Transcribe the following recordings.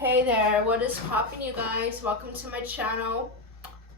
Hey there, what is poppin', you guys? Welcome to my channel.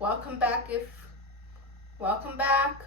Welcome back welcome back.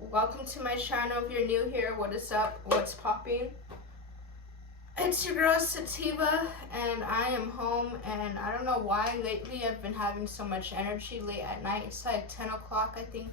Welcome to my channel if you're new here. What is up? What's popping? It's your girl Sativa and I am home, and I don't know why lately I've been having so much energy late at night. It's like 10 o'clock, I think.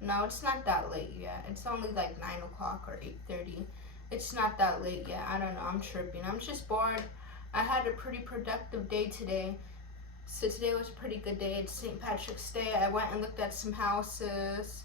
No, it's not that late yet. It's only like 9 o'clock or 8:30. It's not that late yet. I don't know. I'm tripping. I'm just bored. I had a pretty productive day today. So today was a pretty good day. It's St. Patrick's Day. I went and looked at some houses.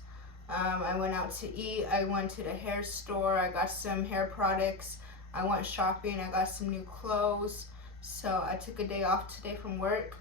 I went out to eat. I went to the hair store. I got some hair products. I went shopping. I got some new clothes. So I took a day off today from work.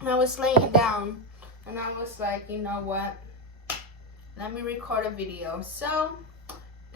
And I was laying down and I was like, you know what? Let me record a video. So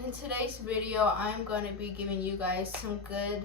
in today's video, I'm going to be giving you guys some good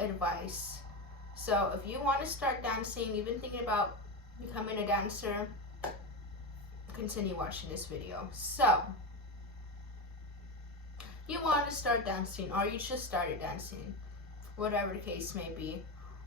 advice. So if you want to start dancing, you've been thinking about becoming a dancer, continue watching this video. So you want to start dancing, or you just started dancing, whatever the case may be,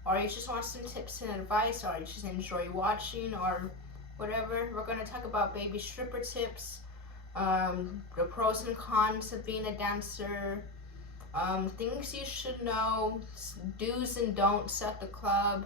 or you just want some tips and advice, or you just enjoy watching, or whatever. We're going to talk about baby stripper tips, the pros and cons of being a dancer, things you should know, do's and don'ts at the club,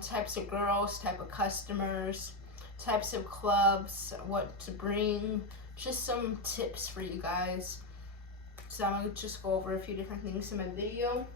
types of girls, type of customers, types of clubs, what to bring, just some tips for you guys. So I'm going to just go over a few different things in my video.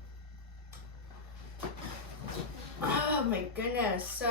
Oh my goodness. So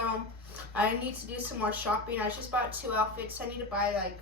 I need to do some more shopping. I just bought 2 outfits. I need to buy like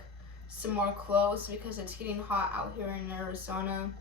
some more clothes because it's getting hot out here in Arizona.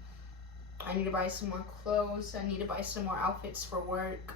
I need to buy some more clothes. I need to buy some more outfits for work.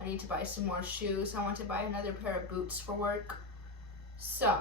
I need to buy some more shoes. I want to buy another pair of boots for work. So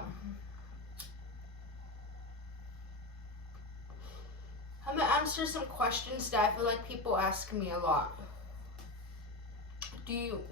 I'm going to answer some questions that I feel like people ask me a lot.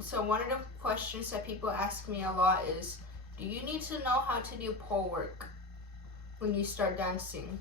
So one of the questions that people ask me a lot is, do you need to know how to do pole work when you start dancing?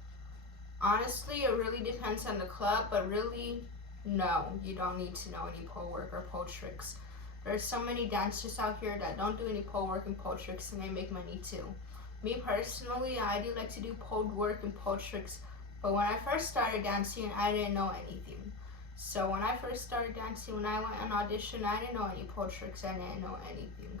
Honestly, it really depends on the club, but really, no, you don't need to know any pole work or pole tricks. There's so many dancers out here that don't do any pole work and pole tricks, and they make money too. Me personally, I do like to do pole work and pole tricks, but when I first started dancing, I didn't know anything. So when I first started dancing, when I went on audition, I didn't know any pole tricks, I didn't know anything.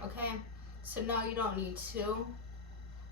Okay, so no, you don't need to.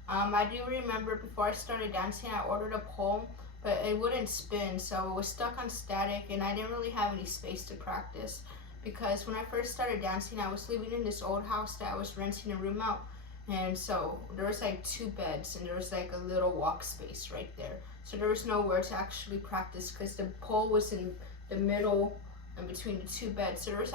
I do remember before I started dancing, I ordered a pole, but it wouldn't spin, so it was stuck on static, and I didn't really have any space to practice, because when I first started dancing, I was living in this old house that I was renting a room out, and so there was like 2 beds, and there was like a little walk space right there, so there was nowhere to actually practice because the pole was in the middle and between the 2 beds, so there was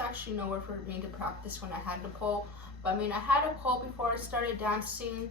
actually nowhere for me to practice when I had the pole. But I mean, I had a pole before I started dancing.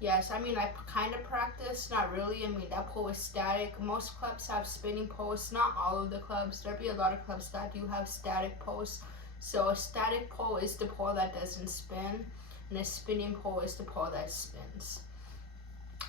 Yes, I mean, I kind of practiced, not really. I mean, that pole is static. Most clubs have spinning poles, not all of the clubs. There'll be a lot of clubs that do have static poles. So a static pole is the pole that doesn't spin, and a spinning pole is the pole that spins.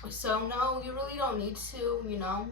So no, you really don't need to, you know,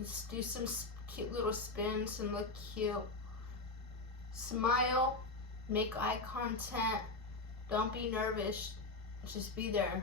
just do some cute little spins and look cute. Smile, make eye contact. Don't be nervous, just be there.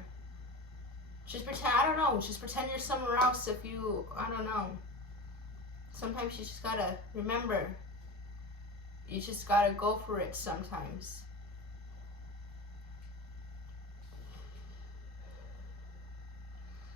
Just pretend, I don't know, just pretend you're somewhere else if you, I don't know. Sometimes you just gotta remember, you just gotta go for it sometimes.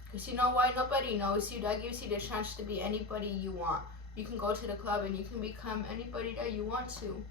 Because you know why? Nobody knows you. That gives you the chance to be anybody you want. You can go to the club and you can become anybody that you want to,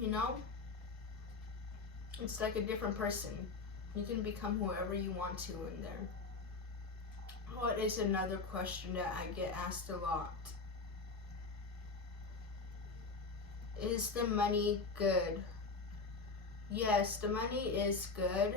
you know? It's like a different person. You can become whoever you want to in there. What is another question that I get asked a lot? Is the money good? Yes, the money is good,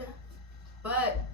but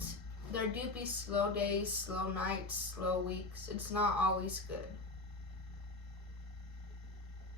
there do be slow days, slow nights, slow weeks. It's not always good.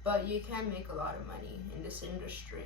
But you can make a lot of money in this industry.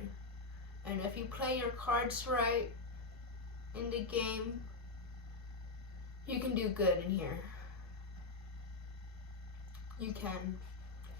And if you play your cards right in the game, you can do good in here. You can.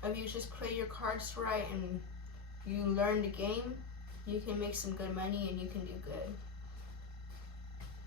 if you just play your cards right and you learn the game, you can make some good money and you can do good.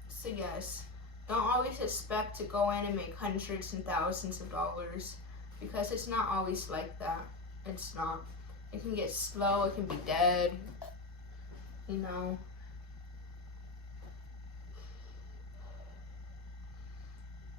So yes, don't always expect to go in and make hundreds and thousands of dollars, because it's not always like that. It's not. It can get slow, it can be dead, you know.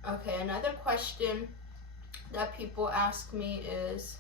Okay, another question that people ask me is,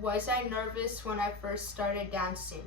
was I nervous when I first started dancing?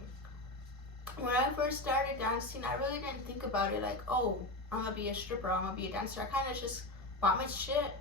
When I first started dancing, I really didn't think about it like, oh, I'm gonna be a stripper, I'm gonna be a dancer. I kind of just bought my shit,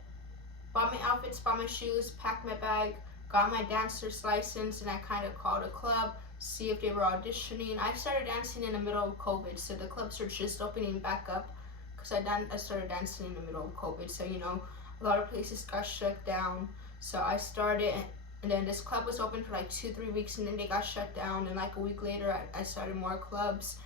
bought my outfits, bought my shoes, packed my bag, got my dancer's license, and I kind of called a club, see if they were auditioning. I started dancing in the middle of COVID, so the clubs were just opening back up, because I started dancing in the middle of COVID, so you know, a lot of places got shut down. So I started, and then this club was open for like 2-3 weeks, and then they got shut down, and like a week later I started more clubs.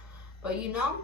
But you know,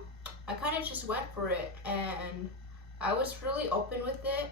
I kind of just went for it, and I was really open with it.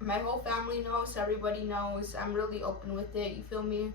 My whole family knows, everybody knows, I'm really open with it, you feel me?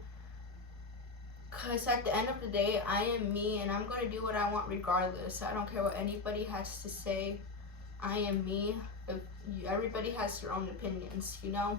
Because at the end of the day, I am me, and I'm going to do what I want regardless. I don't care what anybody has to say. I am me. Everybody has their own opinions, you know?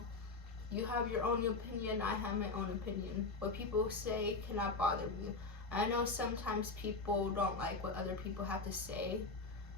You have your own opinion, I have my own opinion. What people say cannot bother me. I know sometimes people don't like what other people have to say,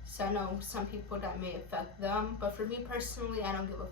so I know some people that may affect them, but for me personally, I don't give a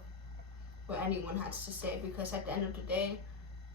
what anyone has to say, because at the end of the day,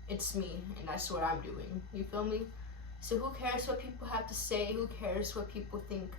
it's me, and that's what I'm doing, you feel me? So who cares what people have to say, who cares what people think,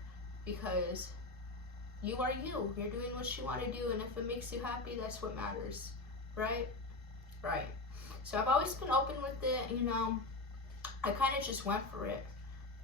because you are you, you're doing what you want to do, and if it makes you happy, that's what matters, right? Right. So I've always been open with it, you know. I kind of just went for it.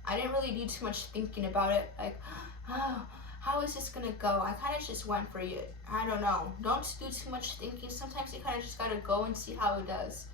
I didn't really do too much thinking about it, like, oh, how is this gonna go? I kind of just went for it. I don't know. Don't do too much thinking. Sometimes you kind of just gotta go and see how it does.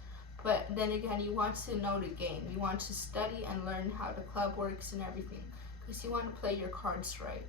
But then again, you want to know the game. You want to study and learn how the club works and everything, because you want to play your cards right.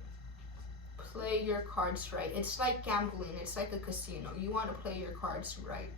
Play your cards right. It's like gambling. It's like a casino. You want to play your cards right.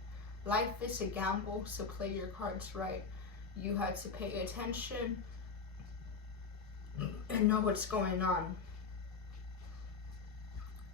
Life is a gamble, so play your cards right. You have to pay attention and know what's going on.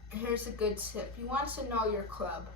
Here's a good tip. You want to know your club.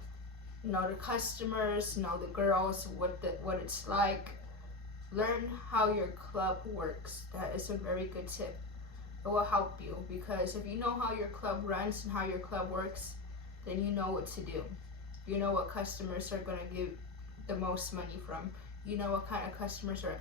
Know the customers, know the girls, what it's like. Learn how your club works. That is a very good tip. It will help you, because if you know how your club runs and how your club works, then you know what to do. You know what customers are going to give the most money from. You know what kind of customers are,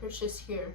they're just here.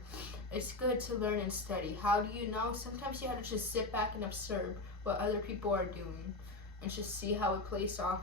It's good to learn and study. How do you know? Sometimes you have to just sit back and observe what other people are doing and just see how it plays off.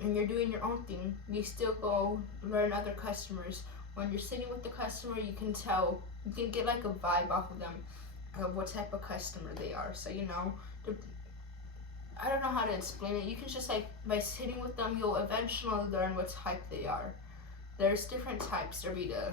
And you're doing your own thing. You still go learn other customers. When you're sitting with the customer, you can tell, you can get like a vibe off of them, of what type of customer they are. So you know, I don't know how to explain it. You can just like, by sitting with them, you'll eventually learn what type they are. There's different types. There'll be the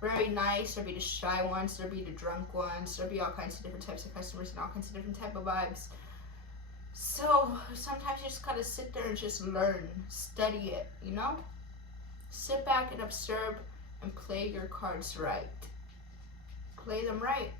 very nice, there'll be the shy ones, there'll be the drunk ones, there'll be all kinds of different types of customers and all kinds of different type of vibes. So sometimes you just gotta sit there and just learn, study it, you know? Sit back and observe and play your cards right. Play them right.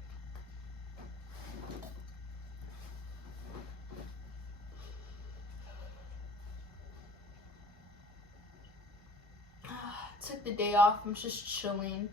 Took the day off, I'm just chilling.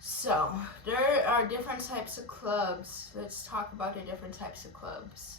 So, there are different types of clubs. Let's talk about the different types of clubs.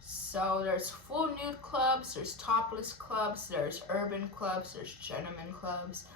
So, there's full nude clubs, there's topless clubs, there's urban clubs, there's gentleman clubs.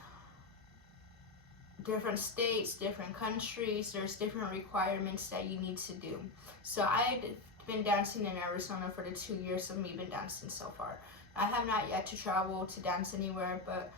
Different states, different countries, there's different requirements that you need to do. So, I've been dancing in Arizona for the 2 years of me been dancing so far. I have not yet to travel to dance anywhere, but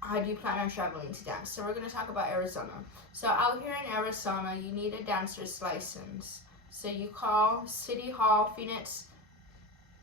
I do plan on traveling to dance. So we're going to talk about Arizona. So out here in Arizona, you need a dancer's license. So you call City Hall, Phoenix.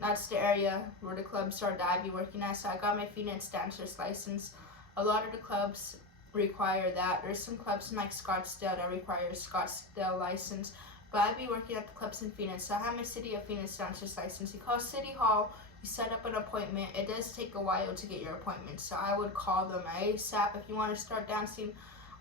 That's the area where the clubs are that I be working at. So I got my Phoenix dancer's license. A lot of the clubs require that. There's some clubs in like Scottsdale that require a Scottsdale license. but I'd be working at the clubs in Phoenix. So I have my City of Phoenix dancer's license. You call City Hall, you set up an appointment. It does take a while to get your appointment, so I would call them ASAP. If you want to start dancing,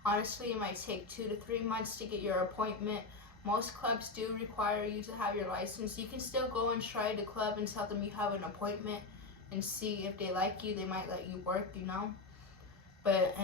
honestly, it might take 2 to 3 months to get your appointment. Most clubs do require you to have your license. You can still go and try the club and tell them you have an appointment and see if they like you. They might let you work, you know. But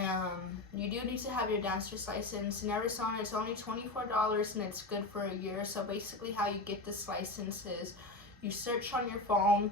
you do need to have your dancer's license. In Arizona, it's only $24 and it's good for a year. So basically how you get this license is you search on your phone,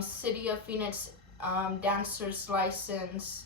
City of Phoenix dancer's license,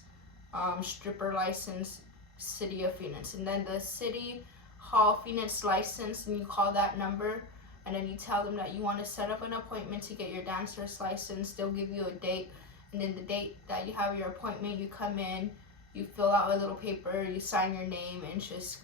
stripper license, City of Phoenix. And then the City Hall Phoenix license, and you call that number. And then you tell them that you want to set up an appointment to get your dancer's license. They'll give you a date. And then the date that you have your appointment, you come in, you fill out a little paper, you sign your name, and just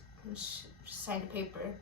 sign the paper.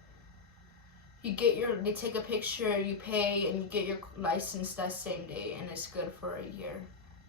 They take a picture, you pay, and you get your license that same day, and it's good for a year.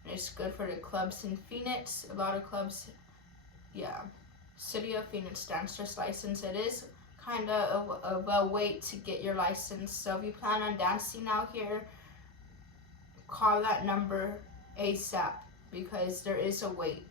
And it's good for the clubs in Phoenix. A lot of clubs, yeah. City of Phoenix dancer's license. It is kind of a wait to get your license. So if you plan on dancing out here, call that number ASAP, because there is a wait.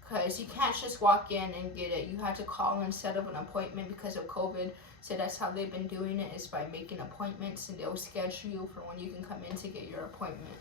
Because you can't just walk in and get it. You have to call and set up an appointment because of COVID. So that's how they've been doing it, is by making appointments, and they'll schedule you for when you can come in to get your appointment.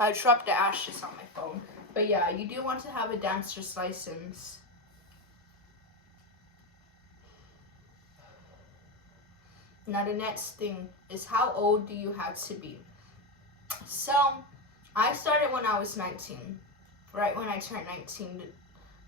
I dropped the ashes on my phone. But yeah, you do want to have a dancer's license. Now the next thing is, how old do you have to be? So I started when I was 19, right when I turned 19.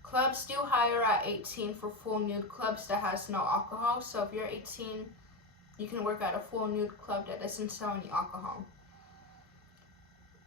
Clubs do hire at 18 for full nude clubs that has no alcohol. So if you're 18, you can work at a full nude club that doesn't sell any alcohol.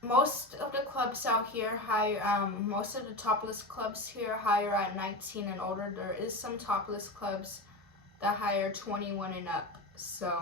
Most of the clubs out here hire, most of the topless clubs here hire at 19 and older. There is some topless clubs that hire 21 and up. So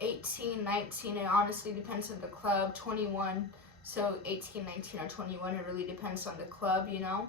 18, 19, it honestly depends on the club. 21, so 18, 19, or 21, it really depends on the club, you know.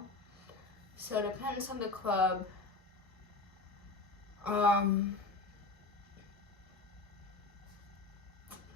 So it depends on the club.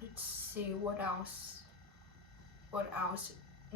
Let's see, what else?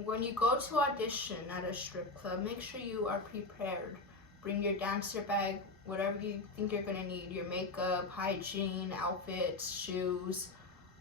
When you go to audition at a strip club, make sure you are prepared. Bring your dancer bag, whatever you think you're gonna need, your makeup, hygiene, outfits, shoes,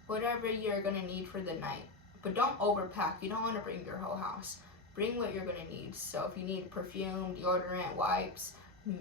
whatever you're gonna need for the night. But don't overpack. You don't want to bring your whole house. Bring what you're gonna need. So if you need perfume, deodorant, wipes,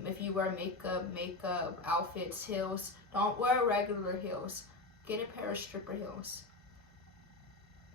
if you wear makeup, outfits, heels, don't wear regular heels. Get a pair of stripper heels.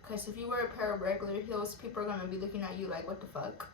Because if you wear a pair of regular heels, people are gonna be looking at you like, what the fuck?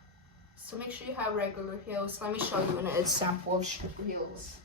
So make sure you have regular heels. Let me show you an example of stripper heels.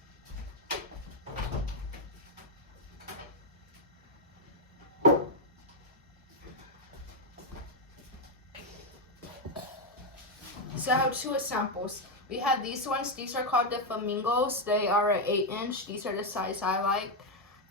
So I have two examples. We have these ones. These are called the flamingos. They are an 8-inch. These are the size I like.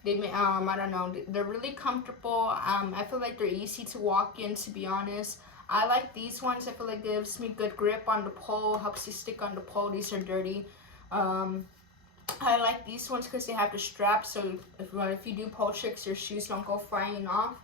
They I don't know. They're really comfortable. I feel like they're easy to walk in, to be honest. I like these ones. I feel like it gives me good grip on the pole, helps you stick on the pole. These are dirty. I like these ones because they have the strap, so if you do pole tricks, your shoes don't go flying off.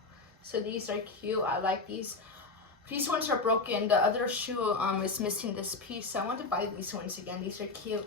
So these are cute. I like these. These ones are broken. The other shoe is missing this piece. So I want to buy these ones again. These are cute.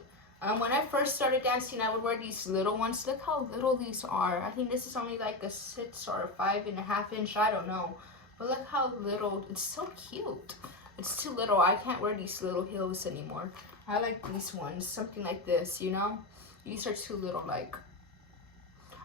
When I first started dancing, I would wear these little ones. Look how little these are. I think this is only like a 6 or a 5.5 inch. I don't know. But look how little. It's so cute. It's too little. I can't wear these little heels anymore. I like these ones. Something like this, you know? These are too little. Like,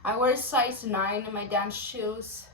I wear size 9 in my dance shoes.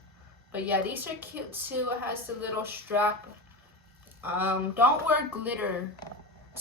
But yeah, these are cute too. It has the little strap. Don't wear glitter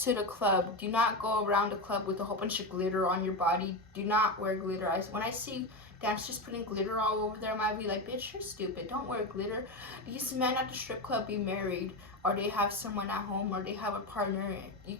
to the club. Do not go around the club with a whole bunch of glitter on your body. Do not wear glitter. When I see dancers putting glitter all over there, I might be like, bitch, you're stupid. Don't wear glitter. These men at the strip club be married, or they have someone at home, or they have a partner. You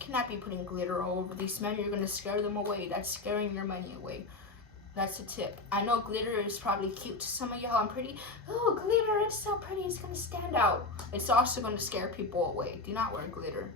cannot be putting glitter all over these men. You're gonna scare them away. That's scaring your money away. That's a tip. I know glitter is probably cute to some of y'all. I'm pretty. Oh, glitter, it's so pretty. It's gonna stand out. It's also gonna scare people away. Do not wear glitter.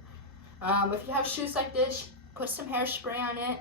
If you have shoes like this, put some hairspray on it.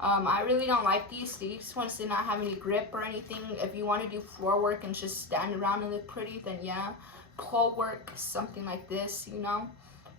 I really don't like these. These ones do not have any grip or anything. If you want to do floor work and just stand around and look pretty, then yeah. Pole work, something like this, you know.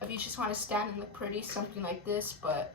If you just want to stand and look pretty, something like this, but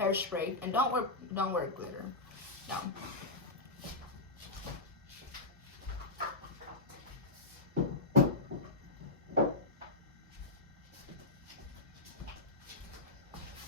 hairspray. And don't wear glitter. No.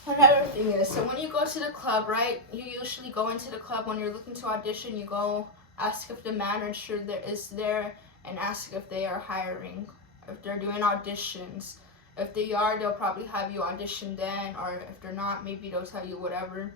Another thing is, so when you go to the club, right, you usually go into the club when you're looking to audition, you go ask if the manager there is there and ask if they are hiring, if they're doing auditions. If they are, they'll probably have you audition then, or if they're not, maybe they'll tell you whatever.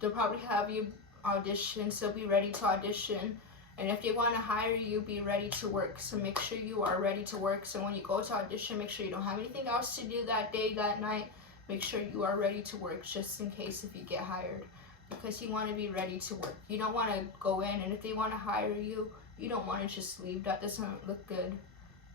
They'll probably have you audition, so be ready to audition. And if they want to hire you, be ready to work. So make sure you are ready to work. So when you go to audition, make sure you don't have anything else to do that day, that night. Make sure you are ready to work just in case if you get hired, because you want to be ready to work. You don't want to go in, and if they want to hire you, you don't want to just leave. That doesn't look good.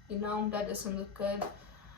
You know, that doesn't look good.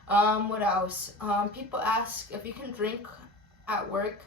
What else? People ask if you can drink at work.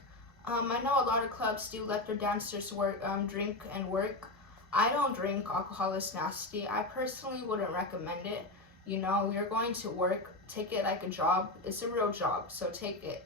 I know a lot of clubs do let their dancers work, drink and work. I don't drink. Alcohol is nasty. I personally wouldn't recommend it. You know, you're going to work. Take it like a job. It's a real job, so take it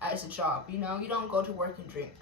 as a job. You know, you don't go to work and drink.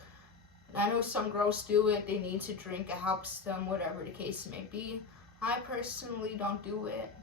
I know some girls do it. They need to drink. It helps them, whatever the case may be. I personally don't do it.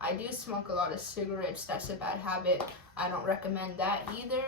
I do smoke a lot of cigarettes. That's a bad habit. I don't recommend that either.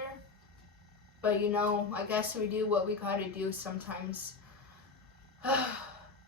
But, you know, I guess we do what we gotta do sometimes.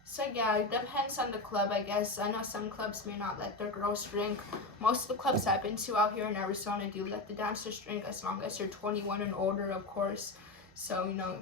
So yeah, it depends on the club, I guess. I know some clubs may not let their girls drink. Most of the clubs I've been to out here in Arizona do let the dancers drink, as long as they're 21 and older, of course. So, you know,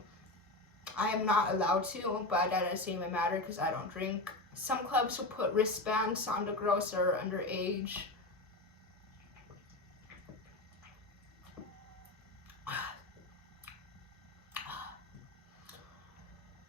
I am not allowed to, but that doesn't even matter because I don't drink. Some clubs will put wristbands on the girls that are underage.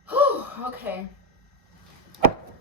Whew, okay.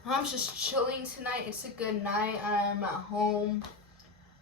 I'm just chilling tonight. It's a good night. I'm at home.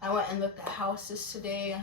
I went and looked at houses today.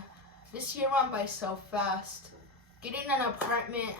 This year went by so fast. Getting an apartment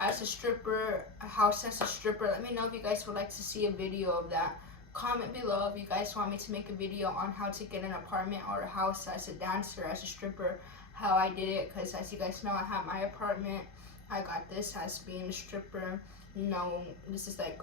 as a stripper, a house as a stripper. Let me know if you guys would like to see a video of that. Comment below if you guys want me to make a video on how to get an apartment or a house as a dancer, as a stripper, how I did it. Because as you guys know, I have my apartment. I got this as being a stripper. You know, this is like,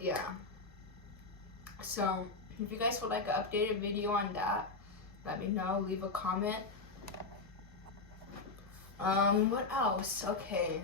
yeah. So, if you guys would like an updated video on that, let me know. Leave a comment. What else? Okay.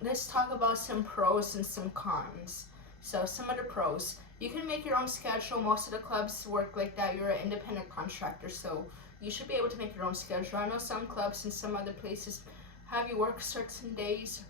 Let's talk about some pros and some cons. So, some of the pros. You can make your own schedule. Most of the clubs work like that. You're an independent contractor, so you should be able to make your own schedule. I know some clubs and some other places have you work certain days.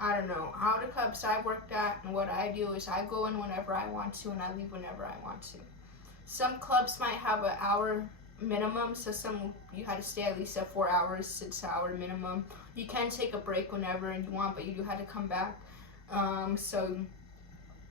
I don't know. How the clubs I worked at, and what I do is I go in whenever I want to and I leave whenever I want to. Some clubs might have an hour minimum, so some you had to stay at least at 4 hours, 6 hour minimum. You can take a break whenever you want, but you do have to come back. So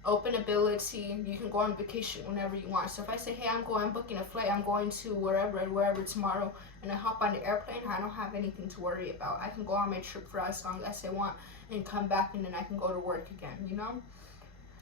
open ability, you can go on vacation whenever you want. So if I say, hey, I'm booking a flight, I'm going to wherever tomorrow, and I hop on the airplane, I don't have anything to worry about. I can go on my trip for as long as I want and come back, and then I can go to work again, you know?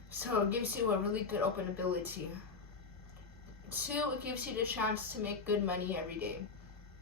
So it gives you a really good open ability. 2, it gives you the chance to make good money every day.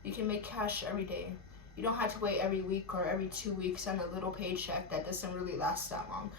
You can make cash every day. You don't have to wait every week or every 2 weeks on a little paycheck that doesn't really last that long.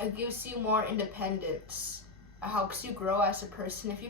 It gives you more independence. It helps you grow as a person. If you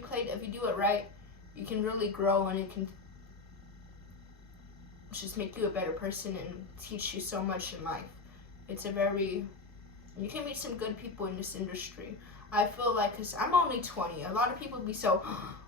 do it right, you can really grow, and it can just make you a better person and teach you so much in life. You can meet some good people in this industry. I feel like, because I'm only 20, a lot of people be so,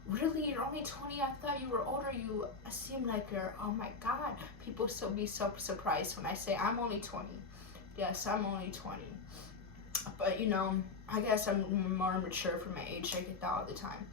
really, you're only 20? I thought you were older. You seem like you're, oh my God. People be so surprised when I say I'm only 20. Yes, I'm only 20. But, you know, I guess I'm more mature for my age. I get that all the time.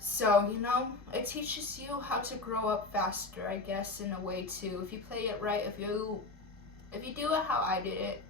So, you know, it teaches you how to grow up faster, I guess, in a way, too. If you play it right, if you do it how I did it,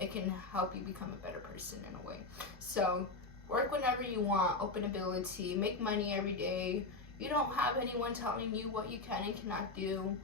it can help you become a better person in a way. So, work whenever you want, open ability, make money every day. You don't have anyone telling you what you can and cannot do.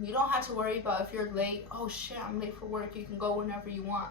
You don't have to worry about if you're late. Oh shit, I'm late for work. You can go whenever you want.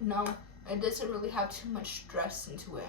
No, it doesn't really have too much stress into it.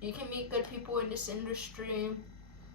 You can meet good people in this industry.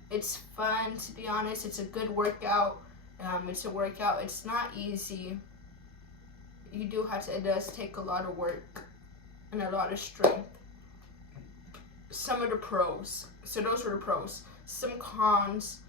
It's fun, to be honest. It's a good workout. It's a workout. It's not easy. You do have to. It does take a lot of work and a lot of strength. Some of the pros. So those were the pros. Some cons.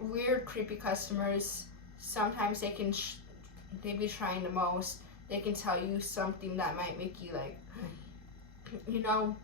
Weird, creepy customers. Sometimes they be trying the most. They can tell you something that might make you like, you know.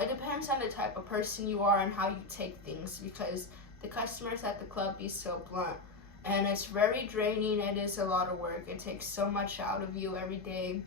It depends on the type of person you are and how you take things, because the customers at the club be so blunt. And it's very draining. It is a lot of work. It takes so much out of you every day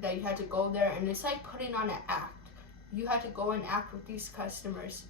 that you have to go there. And it's like putting on an act. You have to go and act with these customers.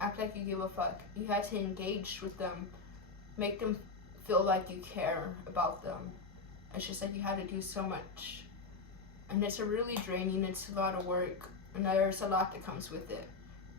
Act like you give a fuck. You have to engage with them. Make them feel like you care about them. It's just like you have to do so much. And it's a really draining. It's a lot of work. And there's a lot that comes with it.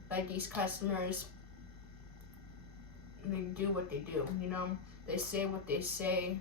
Like these customers, they do what they do, you know? They say what they say.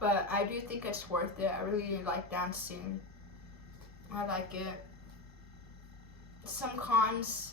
But I do think it's worth it. I really like dancing. I like it. Some cons,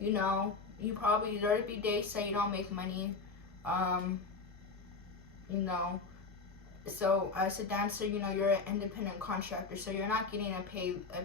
you know, there'll be days that you don't make money. You know, so as a dancer, you know, you're an independent contractor, so you're not getting a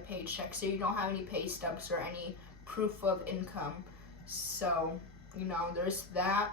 paycheck, so you don't have any pay stubs or any proof of income. So, you know, there's that,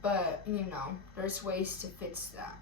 but, you know, there's ways to fix that.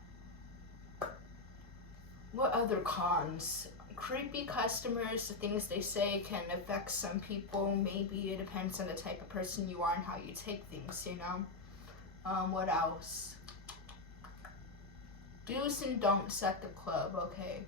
What other cons? Creepy customers, the things they say can affect some people. Maybe it depends on the type of person you are and how you take things, you know? What else? Do's and don'ts at the club, okay?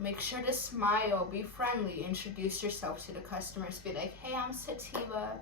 Make sure to smile, be friendly, introduce yourself to the customers. Be like, hey, I'm Sativa.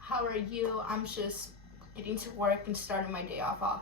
How are you? I'm just getting to work and starting my day off. I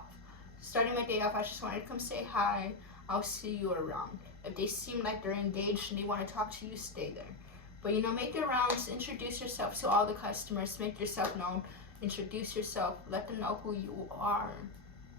just wanted to come say hi. I'll see you around. If they seem like they're engaged and they want to talk to you, stay there. But, you know, make the rounds, introduce yourself to all the customers, make yourself known, introduce yourself, let them know who you are.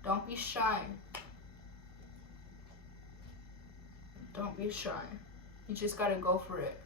Don't be shy. Don't be shy. You just gotta go for it.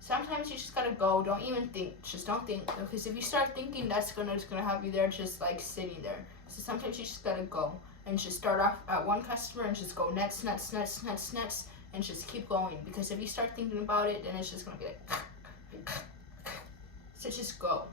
Sometimes you just gotta go. Don't even think. Just don't think. Because if you start thinking, that's gonna have you there just like sitting there. So sometimes you just gotta go and just start off at one customer and just go next, and just keep going. Because if you start thinking about it, then it's just gonna be like. So just go.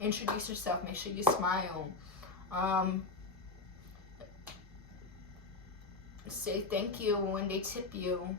Introduce yourself. Make sure you smile. Say thank you when they tip you.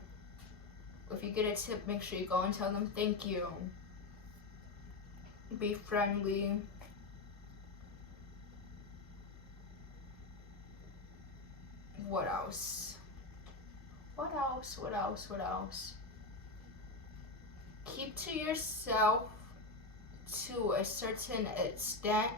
If you get a tip, make sure you go and tell them thank you. Be friendly. What else? What else? Keep to yourself to a certain extent.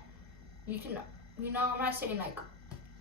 You can, you know, I'm not saying like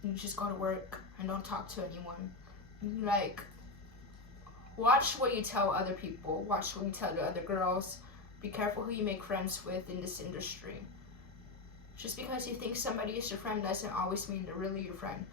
you just go to work and don't talk to anyone. Like, watch what you tell other people. Watch what you tell the other girls. Be careful who you make friends with in this industry. Just because you think somebody is your friend doesn't always mean they're really your friend.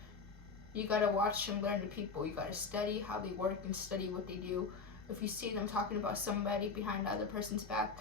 You gotta watch and learn the people. You gotta study how they work and study what they do. If you see them talking about somebody behind the other person's back,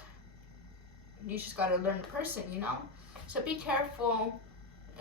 you just gotta learn the person, you know? So be careful.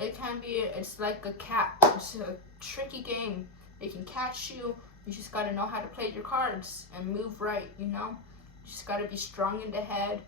It's like a cat. It's a tricky game. They can catch you. You just gotta know how to play your cards and move right, you know? You just gotta be strong in the head.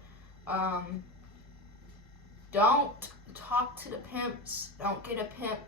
Don't talk to the pimps. Don't get a pimp.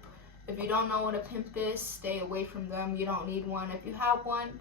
If you don't know what a pimp is, stay away from them. You don't need one. If you have one,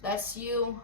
that's you.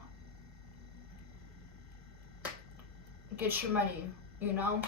Get your money, you know?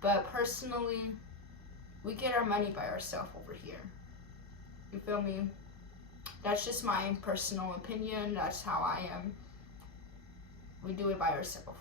But personally, we get our money by ourselves over here. You feel me? That's just my personal opinion. That's how I am. We do it by ourselves.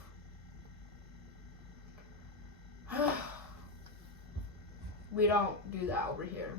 We don't do that over here.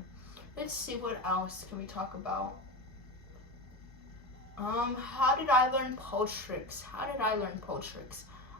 Let's see, what else can we talk about? How did I learn pole tricks?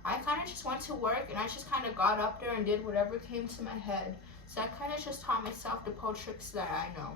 I kind of just went to work and I just kind of got up there and did whatever came to my head. So I kind of just taught myself the pole tricks that I know.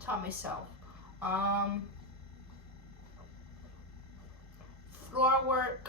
Taught myself. Floor work,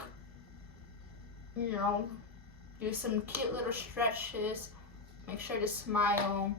you know, do some cute little stretches. Make sure to smile.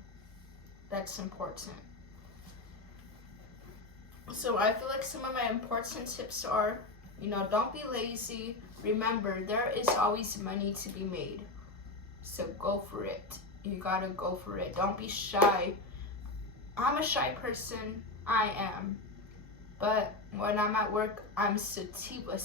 That's important. So I feel like some of my important tips are, you know, don't be lazy. Remember, there is always money to be made. So go for it. You gotta go for it. Don't be shy. I'm a shy person. I am. But when I'm at work, I'm sativa.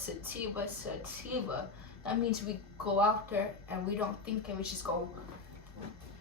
That means we go out there and we don't think and we just go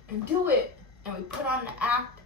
and do it. And we put on the act.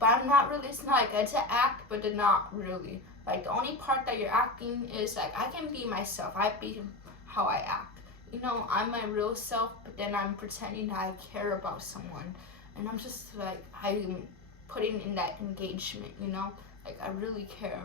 But I'm not really, it's not like it's an act, but they're not really. Like the only part that you're acting is like, I can be myself. I be how I act. You know, I'm my real self, but then I'm pretending that I care about someone. And I'm just like, I'm putting in that engagement, you know? Like I really care.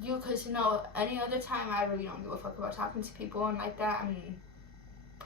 Because, you know, any other time I really don't give a fuck about talking to people and like that. I mean,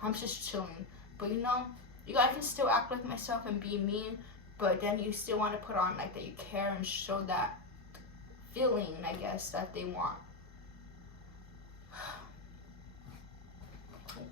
I'm just chilling. But, you know, I can still act like myself and be me, but then you still want to put on like that you care and show that feeling, I guess, that they want.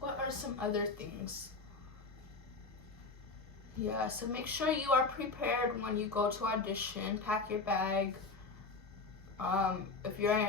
What are some other things? Yeah, so make sure you are prepared when you go to audition. Pack your bag. If you're in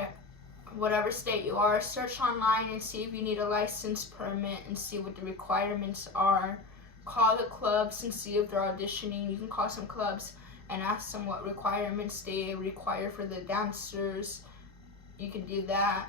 whatever state you are, search online and see if you need a license permit and see what the requirements are. Call the clubs and see if they're auditioning. You can call some clubs and ask them what requirements they require for the dancers. You can do that.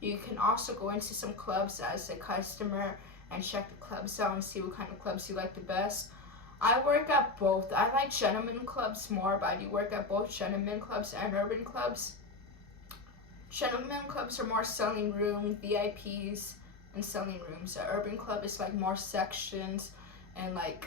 You can also go into some clubs as a customer and check the clubs out and see what kind of clubs you like the best. I work at both. I like gentlemen clubs more, but I do work at both gentlemen clubs and urban clubs. Gentlemen clubs are more selling room, VIPs, and selling rooms. The urban club is like more sections and like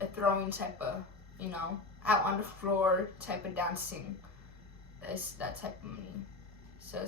a throwing type of, you know, out on the floor type of dancing. That's that type of money. So,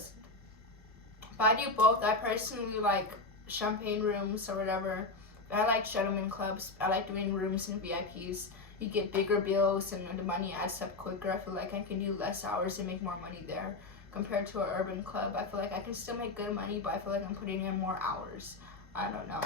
but I do both. I personally like champagne rooms or whatever. But I like gentlemen clubs. I like doing rooms and VIPs. You get bigger bills and the money adds up quicker. I feel like I can do less hours and make more money there compared to an urban club. I feel like I can still make good money, but I feel like I'm putting in more hours. I don't know.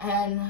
And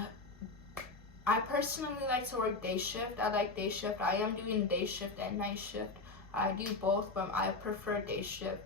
I personally like to work day shift. I like day shift. I am doing day shift and night shift. I do both, but I prefer day shift.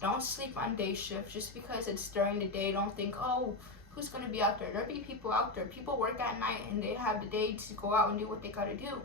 Don't sleep on day shift just because it's during the day. Don't think, oh, who's going to be out there? There'll be people out there. People work at night and they have the day to go out and do what they got to do.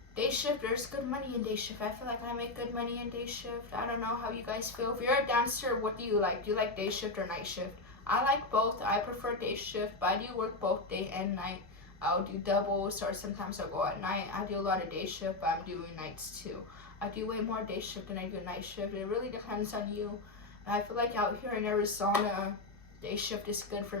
Day shift, there's good money in day shift. I feel like I make good money in day shift. I don't know how you guys feel. If you're a dancer, what do you like? Do you like day shift or night shift? I like both. I prefer day shift, but I do work both day and night. I'll do doubles or sometimes I'll go at night. I do a lot of day shift, but I'm doing nights too. I do way more day shift than I do night shift. It really depends on you. I feel like out here in Arizona, day shift is good for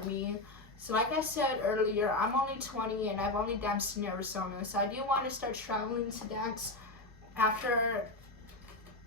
me. So like I said earlier, I'm only 20 and I've only danced in Arizona. So I do want to start traveling to dance after,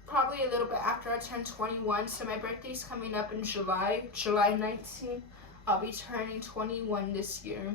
probably a little bit after I turn 21. So my birthday's coming up in July 19th. I'll be turning 21 this year.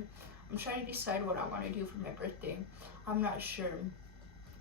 I'm trying to decide what I want to do for my birthday. I'm not sure.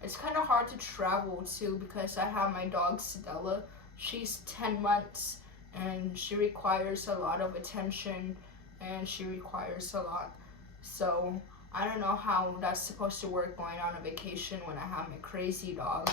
It's kind of hard to travel too because I have my dog Stella. She's 10 months and she requires a lot of attention and she requires a lot. So I don't know how that's supposed to work going on a vacation when I have my crazy dog.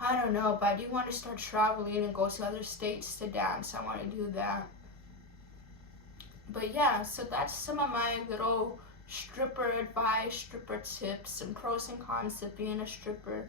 I don't know, but I do want to start traveling and go to other states to dance. I want to do that. But yeah, so that's some of my little stripper advice, stripper tips, some pros and cons of being a stripper.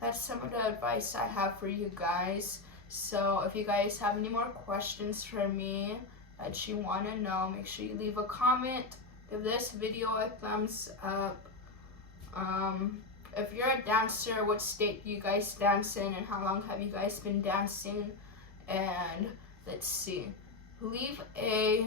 That's some of the advice I have for you guys. So if you guys have any more questions for me that you want to know, make sure you leave a comment. Give this video a thumbs up. If you're a dancer, what state do you guys dance in and how long have you guys been dancing? And let's see. Leave a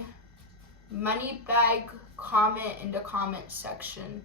money bag comment in the comment section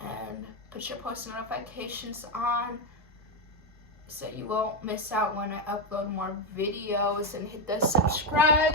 and put your post notifications on so you won't miss out when I upload more videos, and hit the subscribe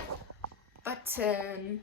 button.